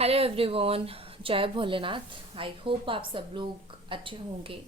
Hello everyone, जय Bholenath. I hope आप सब लोग अच्छे होंगे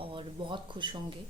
और बहुत खुश होंगे।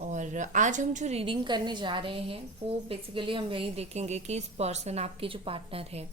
और आज हम जो रीडिंग करने जा रहे हैं वो बेसिकली हम यही देखेंगे कि इस पर्सन, आपके जो पार्टनर है,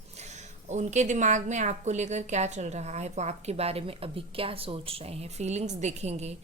उनके दिमाग में आपको लेकर क्या चल रहा है, वो आपके बारे में अभी क्या सोच रहे हैं, फीलिंग्स देखेंगे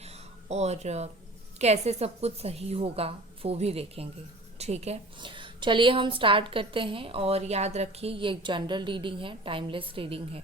और कैसे सब कुछ सही होगा वो भी देखेंगे। ठीक है, चलिए हम स्टार्ट करते हैं। और याद रखिए ये एक जनरल रीडिंग है, टाइमलेस रीडिंग है।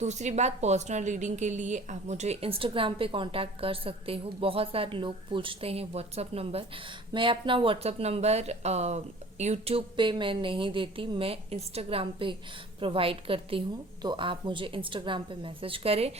दूसरी बात, पर्सनल रीडिंग के लिए आप मुझे इंस्टाग्राम पे कांटेक्ट कर सकते हो। बहुत सारे लोग पूछते हैं व्हाट्सअप नंबर। मैं अपना व्हाट्सअप नंबर यूट्यूब पे मैं नहीं देती, मैं इंस्टाग्राम पे प्रोवाइड करती हूँ, तो आप मुझे इंस्टाग्राम पे मैसेज करें।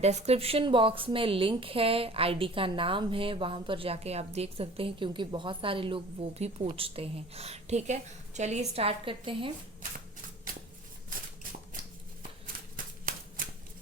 डिस्क्रिप्शन बॉक्स में लिंक है, आईडी का नाम है, वहाँ पर जाके आप देख सकते हैं, क्योंकि बहुत सारे लोग वो भी पूछते हैं। ठीक है, चलिए स्टार्ट करते हैं।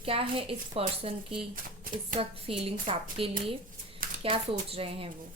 क्या है इस पर्सन की इस वक्त फीलिंग्स आपके लिए, क्या सोच रहे हैं वो।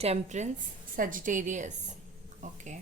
Temperance, Sagittarius, okay.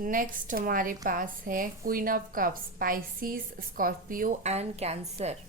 नेक्स्ट हमारे पास है queen of cups, Pisces, Scorpio and Cancer.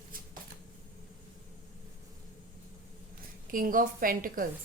King of pentacles,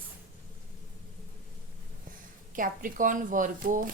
Capricorn, Virgo,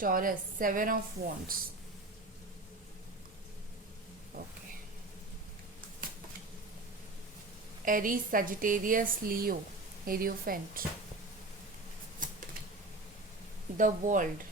Taurus, seven of wands, okay. Aries, Sagittarius, Leo, hierophant. The world,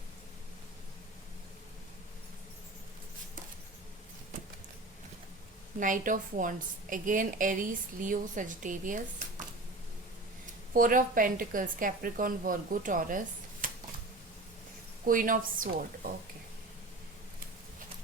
Knight of Wands, again Aries, Leo, Sagittarius. Four of Pentacles, Capricorn, Virgo, Taurus. Queen of Sword, okay.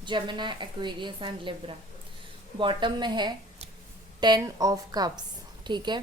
Gemini, Aquarius and Libra. Bottom में है 10 of Cups, ठीक है।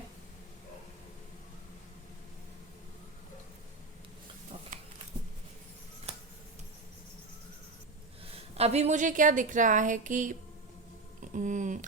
अभी मुझे क्या दिख रहा है कि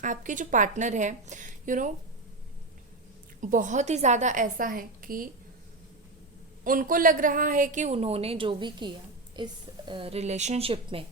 आपके जो पार्टनर है, बहुत ही ज़्यादा ऐसा है कि उनको लग रहा है कि उन्होंने जो भी किया इस रिलेशनशिप में,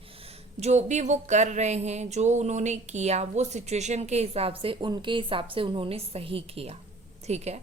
जो भी वो कर रहे हैं, जो उन्होंने किया, वो सिचुएशन के हिसाब से, उनके हिसाब से उन्होंने सही किया। ठीक है,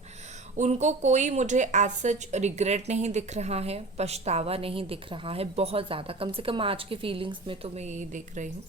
उनको कोई मुझे आज सच रिग्रेट नहीं दिख रहा है, पछतावा नहीं दिख रहा है बहुत ज़्यादा, कम से कम आज की फीलिंग्स में तो मैं यही देख रही हूँ।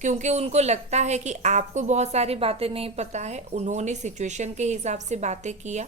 क्योंकि उनको लगता है कि आपको बहुत सारी बातें नहीं पता है, उन्होंने सिचुएशन के हिसाब से बातें किया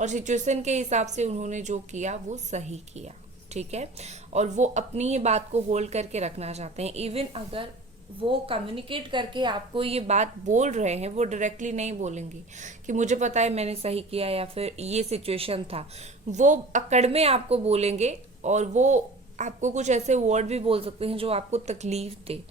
और सिचुएशन के हिसाब से उन्होंने जो किया वो सही किया। ठीक है, और वो अपनी ये बात को होल्ड करके रखना चाहते हैं। इवन अगर वो कम्युनिकेट करके आपको ये बात बोल रहे हैं, वो डायरेक्टली नहीं बोलेंगे कि मुझे पता है मैंने सही किया या फिर ये सिचुएशन था, वो अकड़ में आपको बोलेंगे और वो आपको कुछ ऐसे वर्ड भी बोल सकते हैं जो आपको तकलीफ दे।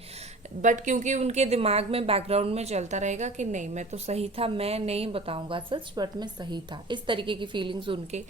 बट क्योंकि उनके दिमाग में, बैकग्राउंड में चलता रहेगा कि नहीं मैं तो सही था, मैं नहीं बताऊंगा सच, बट मैं सही था, इस तरीके की फीलिंग्स उनके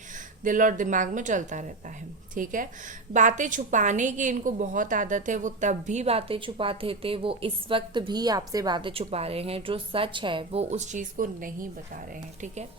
दिल और दिमाग में चलता रहता है। ठीक है, बातें छुपाने की इनको बहुत आदत है। वो तब भी बातें छुपाते थे, वो इस वक्त भी आपसे बातें छुपा रहे हैं। जो सच है वो उस चीज़ को नहीं बता रहे हैं। ठीक है,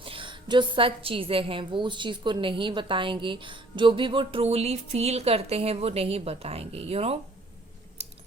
जो सच चीज़ें हैं वो उस चीज़ को नहीं बताएंगे, जो भी वो ट्रूली फील करते हैं वो नहीं बताएंगे,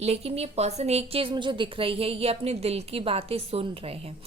लेकिन ये पर्सन, एक चीज़ मुझे दिख रही है, ये अपने दिल की बातें सुन रहे हैं।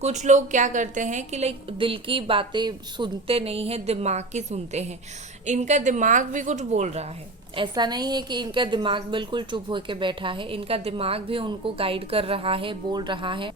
कुछ लोग क्या करते हैं कि दिल की बातें सुनते नहीं है, दिमाग की सुनते हैं। इनका दिमाग भी कुछ बोल रहा है, ऐसा नहीं है कि इनका दिमाग बिल्कुल चुप होकर बैठा है। इनका दिमाग भी उनको गाइड कर रहा है, बोल रहा है।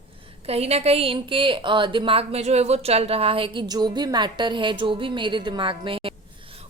कहीं ना कहीं इनके दिमाग में जो है वो चल रहा है कि जो भी मैटर है, जो भी मेरे दिमाग में है,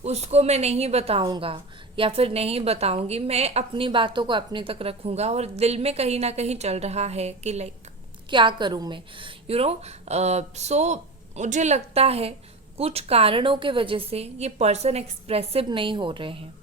उसको मैं नहीं बताऊंगा या फिर नहीं बताऊंगी, मैं अपनी बातों को अपने तक रखूंगा। और दिल में कहीं ना कहीं चल रहा है कि क्या करूं मैं, सो मुझे लगता है कुछ कारणों के वजह से ये पर्सन एक्सप्रेसिव नहीं हो रहे हैं,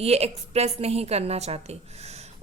ये एक्सप्रेस नहीं करना चाहते,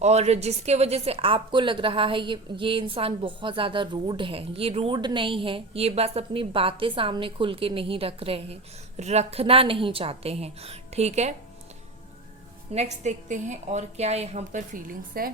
और जिसके वजह से आपको लग रहा है ये इंसान बहुत ज़्यादा रूड है। ये रूड नहीं है, ये बस अपनी बातें सामने खुल के नहीं रख रहे हैं, रखना नहीं चाहते हैं। ठीक है, नेक्स्ट देखते हैं और क्या यहाँ पर फीलिंग्स है।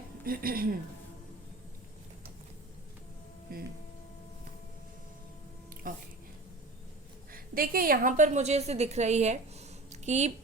देखिए यहाँ पर मुझे ऐसे दिख रही है कि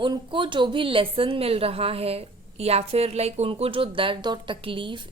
उनको जो भी लेसन मिल रहा है, या फिर लाइक उनको जो दर्द और तकलीफ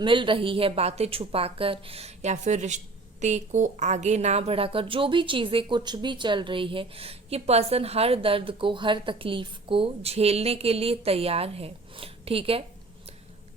मिल रही है बातें छुपाकर, या फिर रिश्ते को आगे ना बढ़ाकर, जो भी चीजें कुछ भी चल रही है, ये पर्सन हर दर्द को, हर तकलीफ को झेलने के लिए तैयार है। ठीक है,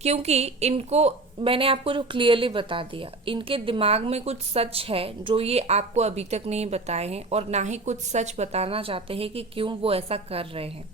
क्योंकि इनको, मैंने आपको जो क्लियरली बता दिया, इनके दिमाग में कुछ सच है जो ये आपको अभी तक नहीं बताए हैं, और ना ही कुछ सच बताना चाहते हैं कि क्यों वो ऐसा कर रहे हैं।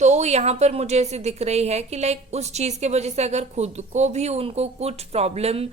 तो यहाँ पर मुझे ऐसी दिख रही है कि लाइक उस चीज के वजह से अगर खुद को भी उनको कुछ प्रॉब्लम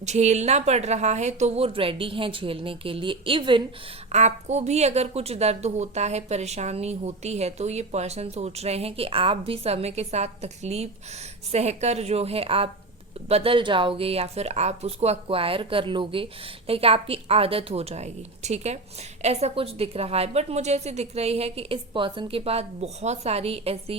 झेलना पड़ रहा है, तो वो रेडी हैं झेलने के लिए। इवन आपको भी अगर कुछ दर्द होता है, परेशानी होती है, तो ये पर्सन सोच रहे हैं कि आप भी समय के साथ तकलीफ सहकर जो है आप बदल जाओगे, या फिर आप उसको अक्वायर कर लोगे, लाइक आपकी आदत हो जाएगी। ठीक है, ऐसा कुछ दिख रहा है। बट मुझे ऐसे दिख रही है कि इस पर्सन के पास बहुत सारी ऐसी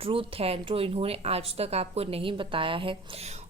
ट्रूथ है जो इन्होंने आज तक आपको नहीं बताया है,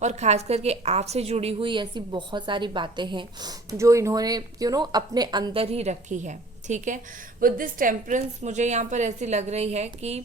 और खास करके आपसे जुड़ी हुई ऐसी बहुत सारी बातें हैं जो इन्होंने अपने अंदर ही रखी है। ठीक है, विद दिस टेम्परेंस मुझे यहाँ पर ऐसी लग रही है कि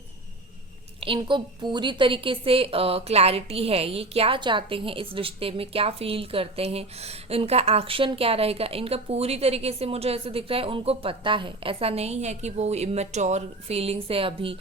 इनको पूरी तरीके से क्लैरिटी है, ये क्या चाहते हैं इस रिश्ते में, क्या फील करते हैं, इनका एक्शन क्या रहेगा, इनका पूरी तरीके से मुझे ऐसे दिख रहा है उनको पता है। ऐसा नहीं है कि वो इमेच्योर फीलिंग्स है अभी,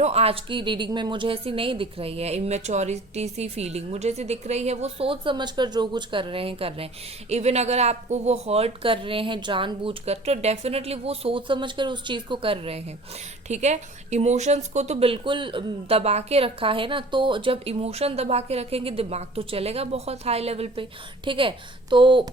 आज की रीडिंग में मुझे ऐसी नहीं दिख रही है इमेच्योरिटी सी फीलिंग, मुझे ऐसी दिख रही है वो सोच समझ कर जो कुछ कर रहे हैं। इवन अगर आपको वो हर्ट कर रहे हैं जानबूझकर, तो डेफिनेटली वो सोच समझ कर उस चीज को कर रहे हैं। ठीक है, इमोशंस को तो बिल्कुल दबा के रखा है ना, तो जब इमोशन दबा के रखेंगे दिमाग तो चलेगा बहुत हाई लेवल पे। ठीक है, तो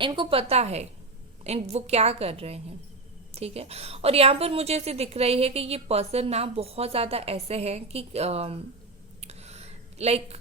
इनको पता है वो क्या कर रहे हैं। ठीक है, और यहाँ पर मुझे ऐसे दिख रही है कि ये पर्सन ना बहुत ज्यादा ऐसे हैं कि लाइक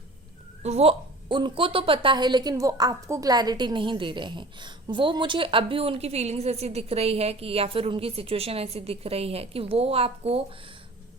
वो, उनको तो पता है लेकिन वो आपको क्लैरिटी नहीं दे रहे हैं। वो मुझे अभी उनकी फीलिंग्स ऐसी दिख रही है कि, या फिर उनकी सिचुएशन ऐसी दिख रही है कि वो आपको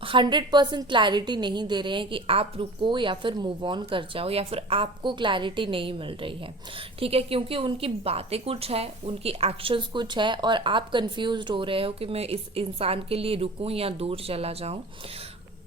100% क्लैरिटी नहीं दे रहे हैं कि आप रुको या फिर मूव ऑन कर जाओ, या फिर आपको क्लैरिटी नहीं मिल रही है। ठीक है, क्योंकि उनकी बातें कुछ है, उनकी एक्शंस कुछ है, और आप कंफ्यूज हो रहे हो कि मैं इस इंसान के लिए रुकूं या दूर चला जाऊं।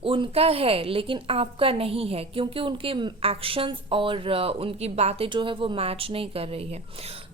उनका है लेकिन आपका नहीं है, क्योंकि उनके एक्शंस और उनकी बातें जो है वो मैच नहीं कर रही है।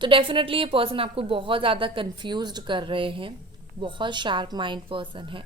तो डेफिनेटली ये पर्सन आपको बहुत ज़्यादा कंफ्यूज्ड कर रहे हैं, बहुत शार्प माइंड पर्सन है।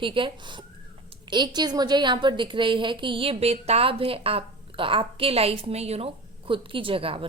ठीक है, एक चीज मुझे यहाँ पर दिख रही है कि ये बेताब है आपके लाइफ में खुद की जगह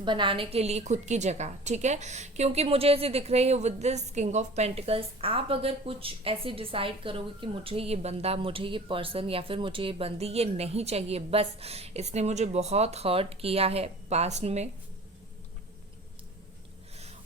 बनाने के लिए, खुद की जगह। ठीक है, क्योंकि मुझे ऐसे दिख रही है with this king of pentacles, आप अगर कुछ ऐसे डिसाइड करोगे कि मुझे ये बंदा, मुझे ये पर्सन, या फिर मुझे ये बंदी ये नहीं चाहिए, बस इसने मुझे बहुत हर्ट किया है पास्ट में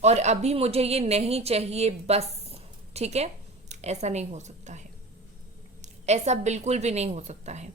और अभी मुझे ये नहीं चाहिए बस। ठीक है, ऐसा नहीं हो सकता है, ऐसा बिल्कुल भी नहीं हो सकता है।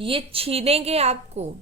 ये छीनेंगे आपको,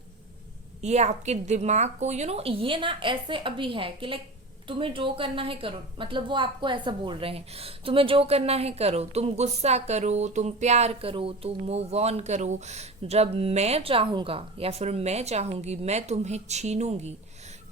ये आपके दिमाग को ये ना ऐसे अभी है कि लाइक तुम्हें जो करना है करो, मतलब वो आपको ऐसा बोल रहे हैं तुम्हें जो करना है करो, तुम गुस्सा करो, तुम प्यार करो, तुम मूव ऑन करो, जब मैं चाहूंगा या फिर मैं चाहूंगी मैं तुम्हें छीनूंगी,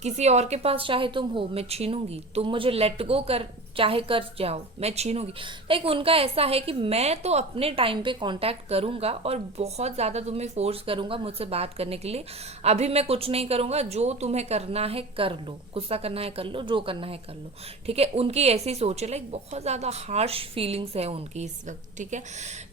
किसी और के पास चाहे तुम हो मैं छीनूंगी, तुम मुझे लेट गो कर चाहे कर जाओ मैं छीनूंगी। लाइक उनका ऐसा है कि मैं तो अपने टाइम पे कांटेक्ट करूंगा और बहुत ज्यादा तुम्हें फोर्स करूंगा मुझसे बात करने के लिए, अभी मैं कुछ नहीं करूंगा, जो तुम्हें करना है कर लो, गुस्सा करना है कर लो, जो करना है कर लो। ठीक है, उनकी ऐसी सोच है, लाइक बहुत ज्यादा हार्श फीलिंग्स है उनकी इस वक्त। ठीक है,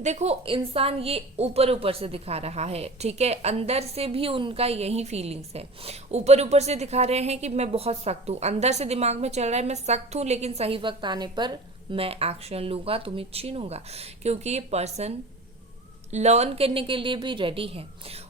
देखो इंसान ये ऊपर ऊपर से दिखा रहा है, ठीक है, अंदर से भी उनका यही फीलिंग्स है। ऊपर ऊपर से दिखा रहे हैं कि मैं बहुत सख्त हूँ, अंदर से दिमाग में चल रहा है मैं सख्त हूँ, लेकिन सही वक्त आने पर मैं एक्शन लूंगा, तुम्हें छीनूंगा। क्योंकि ये पर्सन लर्न करने के लिए भी रेडी है,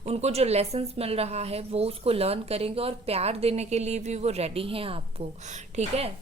उनको जो लेसन्स मिल रहा है वो उसको लर्न करेंगे, और प्यार देने के लिए भी वो रेडी हैं आपको। ठीक है,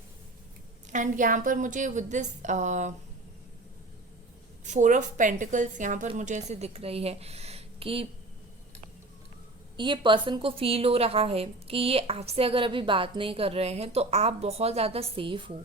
एंड यहाँ पर मुझे विद दिस 4 ऑफ पेंटिकल्स यहाँ पर मुझे ऐसे दिख रही है कि ये पर्सन को फील हो रहा है कि ये आपसे अगर अभी बात नहीं कर रहे हैं तो आप बहुत ज़्यादा सेफ हो,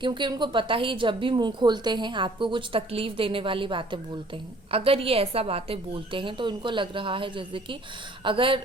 क्योंकि उनको पता ही जब भी मुंह खोलते हैं आपको कुछ तकलीफ देने वाली बातें बोलते हैं। अगर ये ऐसा बातें बोलते हैं तो इनको लग रहा है जैसे कि अगर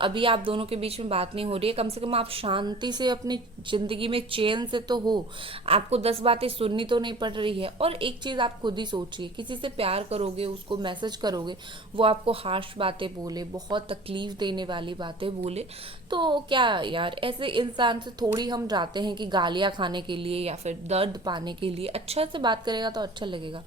अभी आप दोनों के बीच में बात नहीं हो रही है, कम से कम आप शांति से अपनी ज़िंदगी में चैन से तो हो, आपको 10 बातें सुननी तो नहीं पड़ रही है। और एक चीज़ आप खुद ही सोचिए, किसी से प्यार करोगे, उसको मैसेज करोगे, वो आपको हार्श बातें बोले, बहुत तकलीफ देने वाली बातें बोले, तो क्या यार, ऐसे इंसान से थोड़ी हम जाते हैं कि गालियां खाने के लिए या फिर दर्द पाने के लिए। अच्छा से बात करेगा तो अच्छा लगेगा।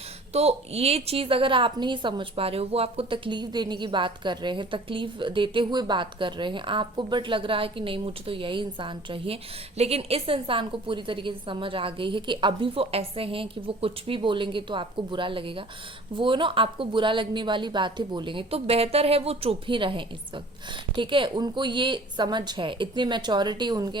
तो ये चीज़ अगर आप नहीं समझ पा रहे हो, वो आपको तकलीफ देने की बात कर रहे हैं, तकलीफ देते हुए बात कर रहे हैं, आपको बट लग रहा है कि नहीं मुझे तो यही इंसान चाहिए, लेकिन इस इंसान को पूरी तरीके से समझ आ गई है कि अभी वो ऐसे हैं कि वो कुछ भी बोलेंगे तो आपको बुरा लगेगा, वो ना आपको बुरा लगने वाली बातें बोलेंगे, तो बेहतर है वो चुप ही रहें इस वक्त। ठीक है, उनको ये समझ है, इतनी मैच्योरिटी उनके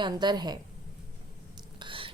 अंदर है।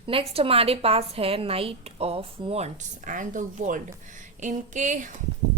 नेक्स्ट हमारे पास है night of wants and the world. इनके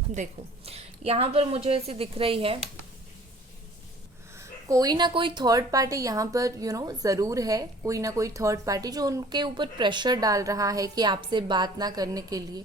देखो यहाँ पर मुझे ऐसी दिख रही है, कोई ना कोई थर्ड पार्टी यहाँ पर जरूर है, कोई ना कोई थर्ड पार्टी जो उनके ऊपर प्रेशर डाल रहा है कि आपसे बात ना करने के लिए,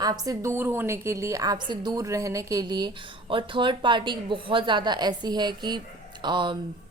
आपसे दूर होने के लिए, आपसे दूर रहने के लिए। और थर्ड पार्टी बहुत ज़्यादा ऐसी है कि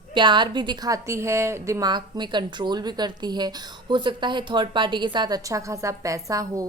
प्यार भी दिखाती है, दिमाग में कंट्रोल भी करती है। हो सकता है थर्ड पार्टी के साथ अच्छा खासा पैसा हो,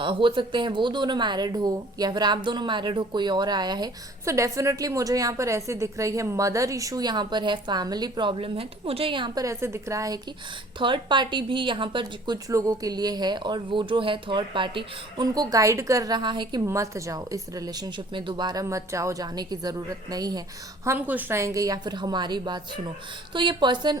हो सकते हैं वो दोनों मैरिड हो या फिर आप दोनों मैरिड हो, कोई और आया है। सो डेफिनेटली मुझे यहाँ पर ऐसे दिख रही है, मदर इशू यहाँ पर है, फैमिली प्रॉब्लम है। तो मुझे यहाँ पर ऐसे दिख रहा है कि थर्ड पार्टी भी यहाँ पर कुछ लोगों के लिए है, और वो जो है थर्ड पार्टी उनको गाइड कर रहा है कि मत जाओ इस रिलेशनशिप में, दोबारा मत जाओ, जाने की ज़रूरत नहीं है, हम खुश रहेंगे, या फिर हमारी बात सुनो। तो ये पर्सन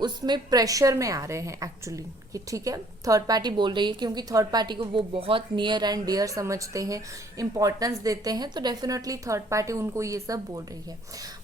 उसमें प्रेशर में आ रहे हैं एक्चुअली कि ठीक है थर्ड पार्टी बोल रही है, क्योंकि थर्ड पार्टी को वो बहुत नियर एंड डियर समझते हैं, इंपॉर्टेंस देते हैं, तो डेफिनेटली थर्ड पार्टी उनको ये सब बोल रही है।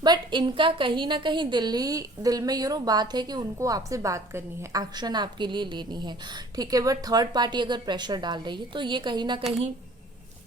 बट इनका कहीं ना कहीं दिल में बात है कि उनको आपसे बात करनी है, एक्शन आपके लिए लेनी है। ठीक है, बट थर्ड पार्टी अगर प्रेशर डाल रही है तो ये कहीं ना कहीं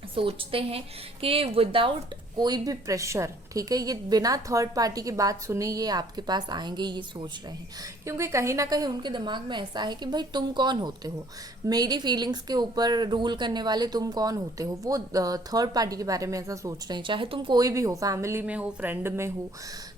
सोचते हैं कि विदाउट कोई भी प्रेशर, ठीक है, ये बिना थर्ड पार्टी की बात सुने ये आपके पास आएंगे, ये सोच रहे हैं। क्योंकि कहीं ना कहीं उनके दिमाग में ऐसा है कि भाई तुम कौन होते हो मेरी फीलिंग्स के ऊपर रूल करने वाले, तुम कौन होते हो। वो थर्ड पार्टी के बारे में ऐसा सोच रहे हैं, चाहे तुम कोई भी हो, फैमिली में हो, फ्रेंड में हो,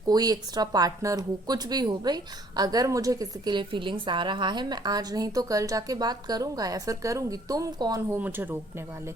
कोई एक्स्ट्रा पार्टनर हो, कुछ भी हो, भाई अगर मुझे किसी के लिए फीलिंग्स आ रहा है, मैं आज नहीं तो कल जाके बात करूंगा या फिर करूंगी, तुम कौन हो मुझे रोकने वाले।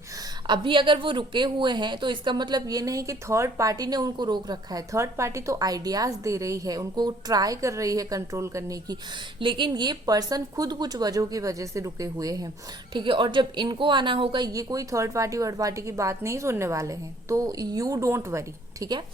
अभी अगर वो रुके हुए हैं तो इसका मतलब ये नहीं कि थर्ड पार्टी ने उनको रोक रखा है, थर्ड पार्टी तो आइडियाज दे रही है, उनको ट्राई कर रही है कंट्रोल करने की, लेकिन ये पर्सन खुद कुछ वजहों की वजह से रुके हुए हैं। ठीक है, और जब इनको आना होगा ये कोई थर्ड पार्टी वर्ड पार्टी की बात नहीं सुनने वाले हैं, तो यू डोंट वरी। ठीक है,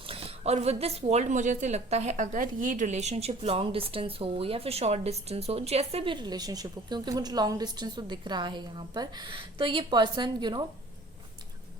और विद दिस वर्ल्ड मुझे ऐसे लगता है अगर ये रिलेशनशिप लॉन्ग डिस्टेंस हो या फिर शॉर्ट डिस्टेंस हो, जैसे भी रिलेशनशिप हो, क्योंकि मुझे लॉन्ग डिस्टेंस तो दिख रहा है यहाँ पर, तो ये पर्सन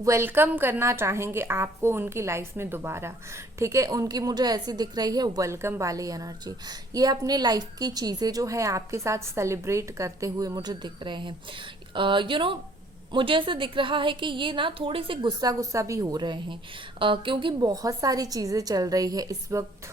वेलकम करना चाहेंगे आपको उनकी लाइफ में दोबारा। ठीक है, उनकी मुझे ऐसी दिख रही है वेलकम वाली एनर्जी, ये अपने लाइफ की चीज़ें जो है आपके साथ सेलिब्रेट करते हुए मुझे दिख रहे हैं। मुझे ऐसा दिख रहा है कि ये ना थोड़े से गुस्सा गुस्सा भी हो रहे हैं, क्योंकि बहुत सारी चीज़ें चल रही है इस वक्त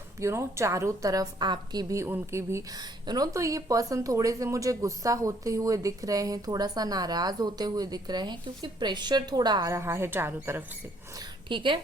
चारों तरफ, आपकी भी उनकी भी तो ये पर्सन थोड़े से मुझे गुस्सा होते हुए दिख रहे हैं, थोड़ा सा नाराज होते हुए दिख रहे हैं, क्योंकि प्रेशर थोड़ा आ रहा है चारों तरफ से। ठीक है,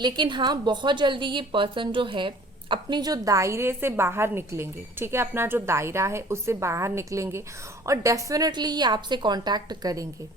लेकिन हाँ बहुत जल्दी ये पर्सन जो है अपनी जो दायरे से बाहर निकलेंगे। ठीक है, अपना जो दायरा है उससे बाहर निकलेंगे और डेफिनेटली ये आपसे कांटेक्ट करेंगे।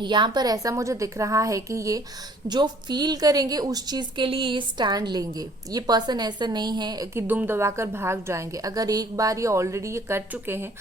यहाँ पर ऐसा मुझे दिख रहा है कि ये जो फील करेंगे उस चीज़ के लिए ये स्टैंड लेंगे। ये पर्सन ऐसे नहीं है कि दुम दबाकर भाग जाएंगे, अगर एक बार ये ऑलरेडी ये कर चुके हैं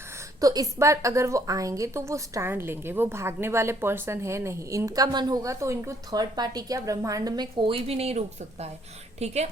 तो इस बार अगर वो आएंगे तो वो स्टैंड लेंगे, वो भागने वाले पर्सन है नहीं। इनका मन होगा तो इनको थर्ड पार्टी क्या ब्रह्मांड में कोई भी नहीं रोक सकता है। ठीक है,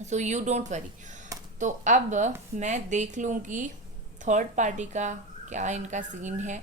सो यू डोंट वरी। तो अब मैं देख लूँगी थर्ड पार्टी का क्या इनका सीन है,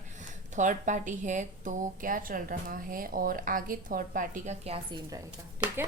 थर्ड पार्टी है तो क्या चल रहा है और आगे थर्ड पार्टी का क्या सीन रहेगा। ठीक है,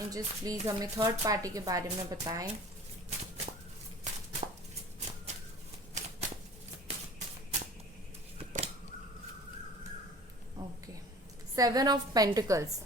एंजल्स प्लीज हमें थर्ड पार्टी के बारे में बताएं। Okay, 7 of pentacles.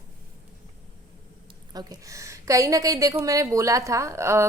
ओके कहीं ना कहीं देखो, मैंने बोला था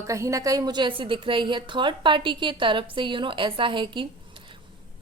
कहीं ना कहीं मुझे ऐसी दिख रही है थर्ड पार्टी की तरफ से, ऐसा है कि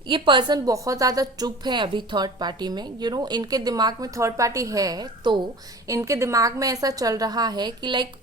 ये पर्सन बहुत ज्यादा चुप है अभी थर्ड पार्टी में। इनके दिमाग में थर्ड पार्टी है, तो इनके दिमाग में ऐसा चल रहा है कि लाइक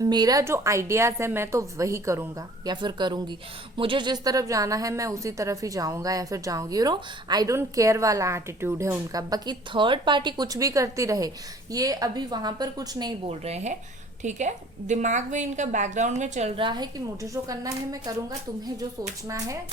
मेरा जो आइडियाज है मैं तो वही करूंगा या फिर करूंगी, मुझे जिस तरफ जाना है मैं उसी तरफ ही जाऊंगा या फिर जाऊंगी। आई डोंट केयर वाला एटीट्यूड है उनका। बाकी थर्ड पार्टी कुछ भी करती रहे, ये अभी वहां पर कुछ नहीं बोल रहे हैं, ठीक है। दिमाग में इनका बैकग्राउंड में चल रहा है कि मुझे जो करना है मैं करूंगा, तुम्हें जो सोचना है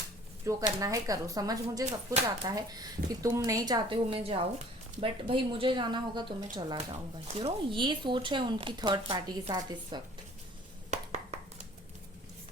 जो करना है करो। समझ मुझे सब कुछ आता है कि तुम नहीं चाहते हो मैं जाऊं, बट भाई मुझे जाना होगा तो मैं चला जाऊंगा। ये सोच है उनकी थर्ड पार्टी के साथ इस वक्त।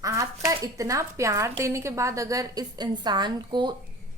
आपका इतना प्यार देने के बाद अगर इस इंसान को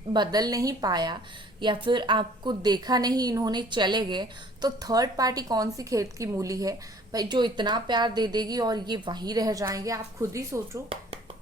बदल नहीं पाया या फिर आपको देखा नहीं, इन्होंने चले गए, तो थर्ड पार्टी कौन सी खेत की मूली है भाई जो इतना प्यार दे देगी और ये वहीं रह जाएंगे। आप खुद ही सोचो,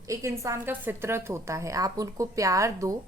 एक इंसान का फितरत होता है, आप उनको प्यार दो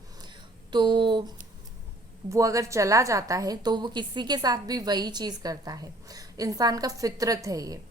तो वो अगर चला जाता है तो वो किसी के साथ भी वही चीज करता है। इंसान का फितरत है ये,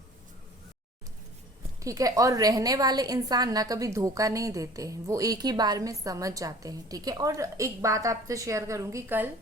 ठीक है। और रहने वाले इंसान ना कभी धोखा नहीं देते हैं, वो एक ही बार में समझ जाते हैं, ठीक है। और एक बात आपसे शेयर करूंगी, कल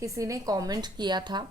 किसी ने कमेंट किया था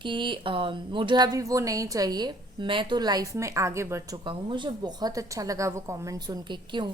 कि मुझे अभी वो नहीं चाहिए, मैं तो लाइफ में आगे बढ़ चुका हूँ। मुझे बहुत अच्छा लगा वो कमेंट सुन के। क्यों?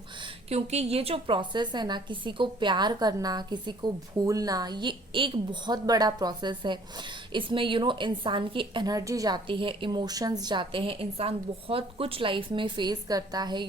क्योंकि ये जो प्रोसेस है ना, किसी को प्यार करना, किसी को भूलना, ये एक बहुत बड़ा प्रोसेस है। इसमें इंसान की एनर्जी जाती है, इमोशंस जाते हैं, इंसान बहुत कुछ लाइफ में फेस करता है,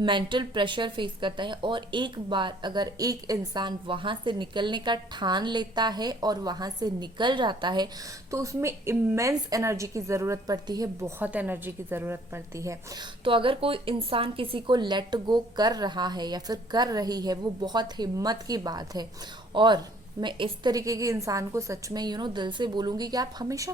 मेंटल प्रेशर फेस करता है। और एक बार अगर एक इंसान वहां से निकलने का ठान लेता है और वहां से निकल जाता है तो उसमें इमेंस एनर्जी की जरूरत पड़ती है, बहुत एनर्जी की जरूरत पड़ती है। तो अगर कोई इंसान किसी को लेट गो कर रहा है या फिर कर रही है, वो बहुत हिम्मत की बात है। और मैं इस तरीके के इंसान को सच में दिल से बोलूंगी कि आप हमेशा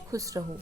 खुश रहो,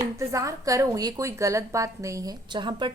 इंतजार करो, ये कोई गलत बात नहीं है। जहां पर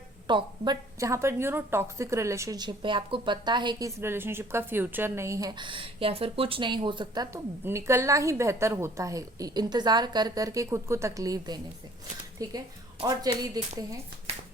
जहां पर टॉक्सिक रिलेशनशिप है, आपको पता है कि इस रिलेशनशिप का फ्यूचर नहीं है या फिर कुछ नहीं हो सकता, तो निकलना ही बेहतर होता है इंतजार कर करके खुद को तकलीफ देने से, ठीक है। और चलिए देखते हैं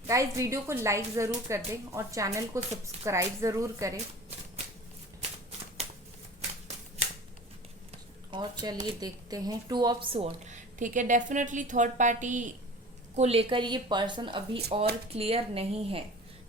गाइस, वीडियो को लाइक जरूर कर दें और चैनल को सब्सक्राइब जरूर करें। और चलिए देखते हैं टू ऑफ स्वॉर्ड, ठीक है। डेफिनेटली थर्ड पार्टी को लेकर ये पर्सन अभी और क्लियर नहीं है,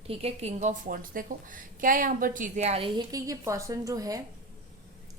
ठीक है। किंग ऑफ वॉन्ड्स, देखो क्या यहाँ पर चीजें आ रही है कि ये पर्सन जो है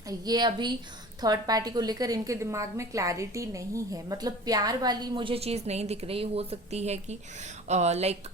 ये अभी थर्ड पार्टी को लेकर इनके दिमाग में क्लैरिटी नहीं है। मतलब प्यार वाली मुझे चीज नहीं दिख रही। हो सकती है कि लाइक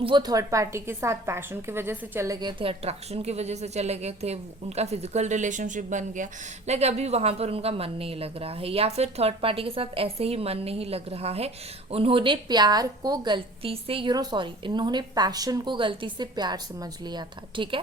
वो थर्ड पार्टी के साथ पैशन की वजह से चले गए थे, अट्रैक्शन की वजह से चले गए थे, उनका फिजिकल रिलेशनशिप बन गया, लेकिन अभी वहां पर उनका मन नहीं लग रहा है, या फिर थर्ड पार्टी के साथ ऐसे ही मन नहीं लग रहा है। उन्होंने प्यार को गलती से इन्होंने पैशन को गलती से प्यार समझ लिया था, ठीक है।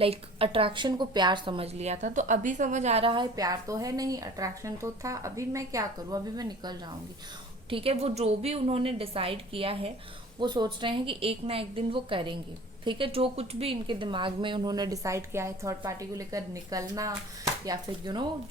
लाइक अट्रैक्शन को प्यार समझ लिया था, तो अभी समझ आ रहा है प्यार तो है नहीं, अट्रैक्शन तो था, अभी मैं क्या करूं, अभी मैं निकल जाऊंगी, ठीक है। वो जो भी उन्होंने डिसाइड किया है वो सोच रहे हैं कि एक ना एक दिन वो करेंगे, ठीक है। जो कुछ भी इनके दिमाग में उन्होंने डिसाइड किया है थर्ड पार्टी को लेकर निकलना या फिर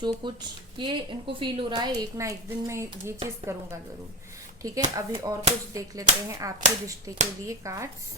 जो कुछ ये इनको फील हो रहा है, एक ना एक दिन मैं ये चीज करूंगा जरूर, ठीक है। अभी और कुछ देख लेते हैं आपके रिश्ते के लिए कार्ड्स।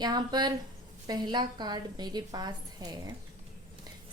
यहाँ पर पहला कार्ड मेरे पास है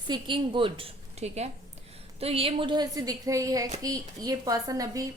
सीकिंग गुड, ठीक है। तो ये मुझे ऐसी दिख रही है कि ये पर्सन अभी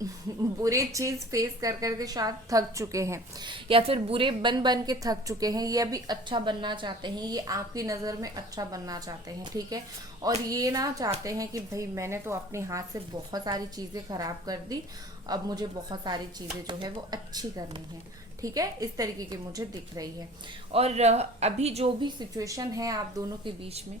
बुरे चीज फेस कर करके शायद थक चुके हैं या फिर बुरे बन के थक चुके हैं। ये अभी अच्छा बनना चाहते हैं, ये आपकी नजर में अच्छा बनना चाहते हैं, ठीक है। और ये ना चाहते हैं कि भाई मैंने तो अपने हाथ से बहुत सारी चीजें खराब कर दी, अब मुझे बहुत सारी चीजें जो है वो अच्छी करनी है, ठीक है। इस तरीके की मुझे दिख रही है। और अभी जो भी सिचुएशन है आप दोनों के बीच में,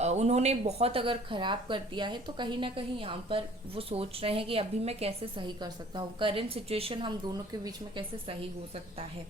उन्होंने बहुत अगर खराब कर दिया है तो कहीं ना कहीं यहाँ पर वो सोच रहे हैं कि अभी मैं कैसे सही कर सकता हूँ, करंट सिचुएशन हम दोनों के बीच में कैसे सही हो सकता है,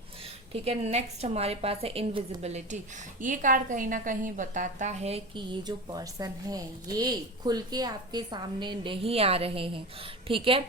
ठीक है। नेक्स्ट हमारे पास है इनविजिबिलिटी। ये कार्ड कहीं ना कहीं बताता है कि ये जो पर्सन है ये खुल के आपके सामने नहीं आ रहे हैं, ठीक है।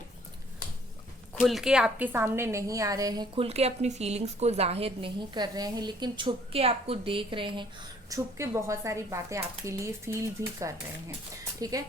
खुल के आपके सामने नहीं आ रहे हैं, खुल के अपनी फीलिंग्स को जाहिर नहीं कर रहे हैं, लेकिन छुप के आपको देख रहे हैं, छुप के बहुत सारी बातें आपके लिए फील भी कर रहे हैं, ठीक है।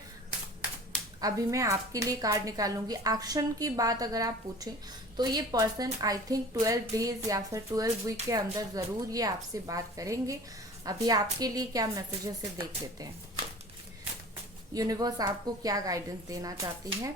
अभी मैं आपके लिए कार्ड निकालूंगी। एक्शन की बात अगर आप पूछें तो ये पर्सन आई थिंक 12 डेज या फिर 12 वीक के अंदर ज़रूर ये आपसे बात करेंगे। अभी आपके लिए क्या मैसेजेस से देख लेते हैं। यूनिवर्स आपको क्या गाइडेंस देना चाहती है,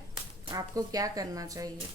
आपको क्या करना चाहिए।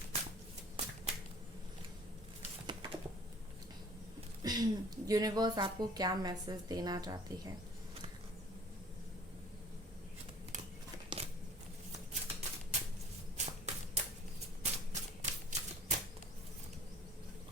यूनिवर्स आपको क्या मैसेज देना चाहती है।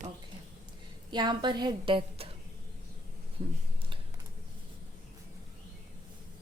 ओके, यहाँ पर है डेथ।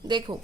देखो,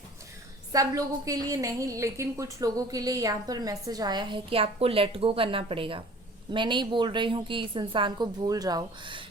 सब लोगों के लिए नहीं, लेकिन कुछ लोगों के लिए यहाँ पर मैसेज आया है कि आपको लेट गो करना पड़ेगा। मैं नहीं बोल रही हूँ कि इस इंसान को भूल जाओ,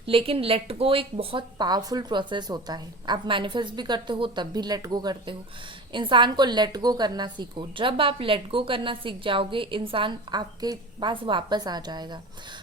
लेकिन लेट गो एक बहुत पावरफुल प्रोसेस होता है। आप मैनिफेस्ट भी करते हो तब भी लेट गो करते हो। इंसान को लेट गो करना सीखो। जब आप लेट गो करना सीख जाओगे, इंसान आपके पास वापस आ जाएगा।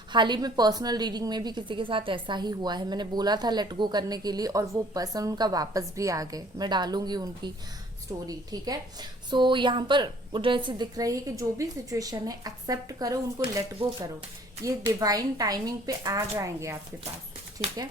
हाल ही में पर्सनल रीडिंग में भी किसी के साथ ऐसा ही हुआ है। मैंने बोला था लेट गो करने के लिए और वो पर्सन उनका वापस भी आ गए। मैं डालूंगी उनकी स्टोरी, ठीक है। सो यहाँ पर जैसे दिख रही है कि जो भी सिचुएशन है एक्सेप्ट करो, उनको लेट गो करो। ये डिवाइन टाइमिंग पे आ जाएंगे आपके पास, ठीक है।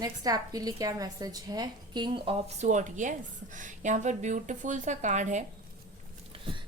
नेक्स्ट आपके लिए क्या मैसेज है। किंग ऑफ स्वॉर्ड, यस, यहाँ पर ब्यूटीफुल सा कार्ड है।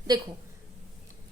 देखो,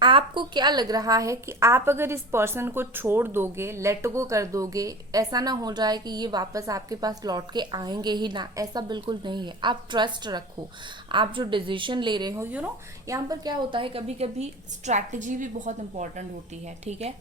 आपको क्या लग रहा है कि आप अगर इस पर्सन को छोड़ दोगे, लेट गो कर दोगे, ऐसा ना हो जाए कि ये वापस आपके पास लौट के आएंगे ही ना, ऐसा बिल्कुल नहीं है। आप ट्रस्ट रखो। आप जो डिसीजन ले रहे हो, यहाँ पर क्या होता है, कभी कभी स्ट्रैटेजी भी बहुत इंपॉर्टेंट होती है, ठीक है।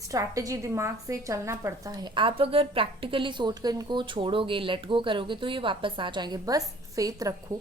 स्ट्रैटेजी दिमाग से चलना पड़ता है। आप अगर प्रैक्टिकली सोचकर इनको छोड़ोगे, लेट गो करोगे, तो ये वापस आ जाएंगे। बस फेथ रखो।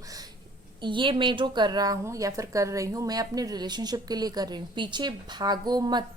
ये मैं जो कर रहा हूँ या फिर कर रही हूँ, मैं अपने रिलेशनशिप के लिए कर रही हूँ। पीछे भागो मत।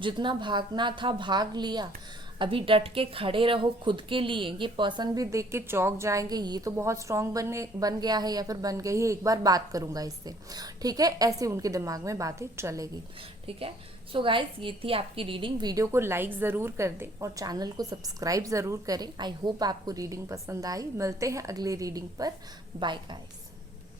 जितना भागना था भाग लिया। अभी डट के खड़े रहो खुद के लिए। ये पर्सन भी देख के चौंक जाएंगे, ये तो बहुत स्ट्रांग बन गया है या फिर बन गई है, एक बार बात करूंगा इससे, ठीक है। ऐसे उनके दिमाग में बातें चलेगी, ठीक है। सो गाइज, ये थी आपकी रीडिंग। वीडियो को लाइक ज़रूर कर दें और चैनल को सब्सक्राइब ज़रूर करें। आई होप आपको रीडिंग पसंद आई। मिलते हैं अगले रीडिंग पर। Bye guys.